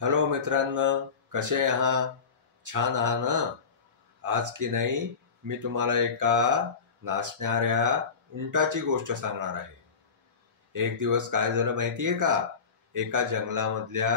Hello मित्रांनो, कसे आहात? छान आहात ना? आज की नाही मी तुम्हाला एका नाचणाऱ्या उंटाची गोष्ट सांगणार आहे. एक दिवस काय झालं माहितीये का? एका जंगलामधल्या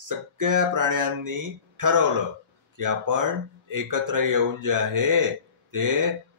सगळ्या प्राण्यांनी ठरवलं की आपण एकत्र येऊन जे आहे ते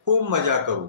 खूप मजा करू.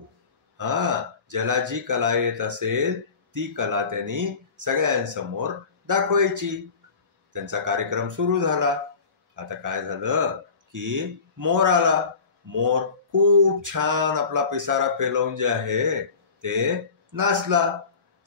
ज्याला जी कला येत असेल ती कला त्यांनी सगळ्यांसमोर दाखवायची. त्यांचा कार्यक्रम सुरू झाला. आता काय झालं की मोर आला. मोर खूप छान आपला पिसारा फैलवून जे आहे ते नाचला.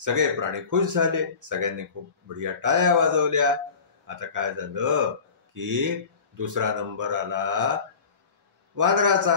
सगळे प्राणी खुश झाले. सगळ्यांनी खूप बढिया टाळ्या वाजवल्या. आता काय झालं की दुसरा नंबर आला वानराचा.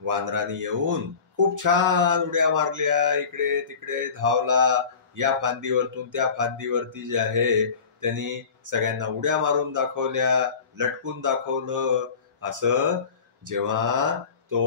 वानराने येऊन खूप छान उड्या मारल्या, इकडे तिकडे धावला. या फांदीवरतून त्या फांदीवरती जे आहे त्यांनी सगळ्यांना उड्या मारून दाखवल्या, लटकून दाखवलं. असं जेव्हा तो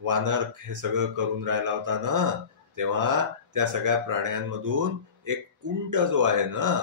वानर हे सगळं करून राहिला होता ना, तेव्हा त्या सगळ्या प्राण्यांमधून एक उंट जो आहे ना,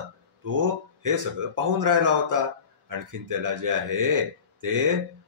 तो हे सगळं पाहून राहिला होता. आणखीन त्याला जे आहे ते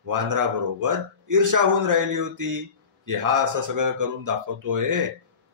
वानराबरोबर ईर्ष्या होऊन राहिली होती की हा असं सगळं करून दाखवतोय.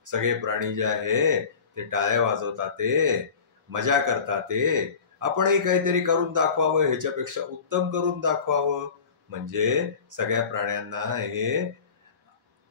सगळे प्राणी जे आहे ते टाळ्या वाजवतात, ते मजा करतात, ते आपणही काहीतरी करून दाखवावं, ह्याच्यापेक्षा उत्तम करून दाखवावं. म्हणजे सगळ्या प्राण्यांना हे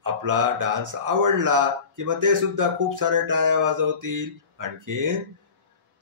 आपला डान्स आवडला की मग ते सुद्धा खूप सारे टाळ्या वाजवतील, आणखीन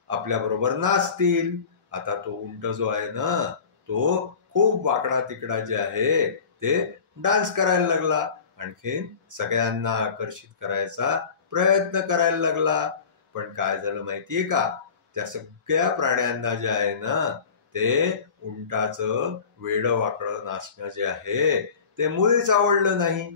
आपल्या बरोबर नाचतील. आता तो उंट जो आहे ना, तो खूप वाकडा तिकडा जे आहे ते डान्स करायला लागला. आणखीन सगळ्यांना आकर्षित करायचा प्रयत्न करायला लागला. पण काय झालं माहितीये का? त्या सगळ्या प्राण्यांना जे आहे ना, ते उंटाचं वेडं वाकडं नाचणं जे आहे ते मुळीच आवडलं नाही.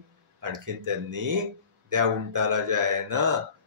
आणखीन त्यांनी त्या उंटाला जे आहे ना,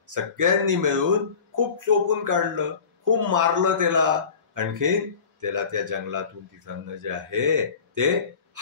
सगळ्यांनी मिळून खूप चोपून काढलं, खूप मारलं त्याला. आणखीन त्याला त्या जंगलातून तिथं जे आहे ते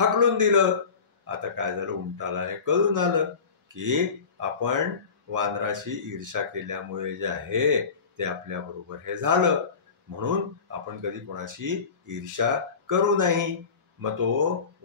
हाकलून दिलं. आता काय झालं, उंटाला हे कळून आलं की आपण वानराशी ईर्ष्या केल्यामुळे जे आहे ते आपल्या बरोबर हे झालं. म्हणून आपण कधी कोणाशी ईर्ष्या करू नाही. मग तो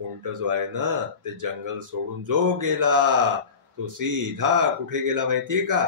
उंट जो आहे ना, ते जंगल सोडून जो गेला तो सीधा कुठे गेला माहितीये का?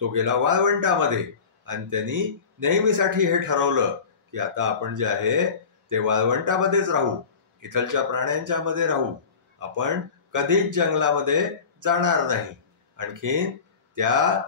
तो गेला वाळवंटामध्ये. आणि त्यांनी नेहमीसाठी हे ठरवलं की आता आपण जे आहे ते वाळवंटामध्येच राहू, इथलच्या प्राण्यांच्या मध्ये राहू. आपण कधीच जंगलामध्ये जाणार नाही. आणखीन त्या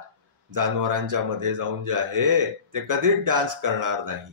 जनावरांच्या मध्ये जाऊन जे आहे ते कधीच डान्स करणार नाही.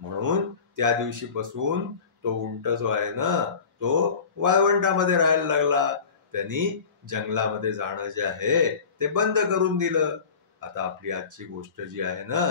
म्हणून त्या दिवशीपासून तो उंट जो आहे ना, तो वाळवंटामध्ये राहायला लागला. त्यांनी जंगलामध्ये जाणं जे आहे ते बंद करून दिलं. आता आपली आजची गोष्ट जी आहे ना,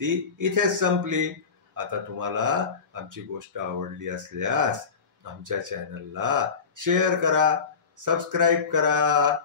ती इथेच संपली. आता तुम्हाला आमची गोष्ट आवडली असल्यास आमच्या चॅनलला शेअर करा, सबस्क्राईब करा,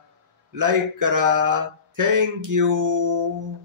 लाईक करा. Thank you.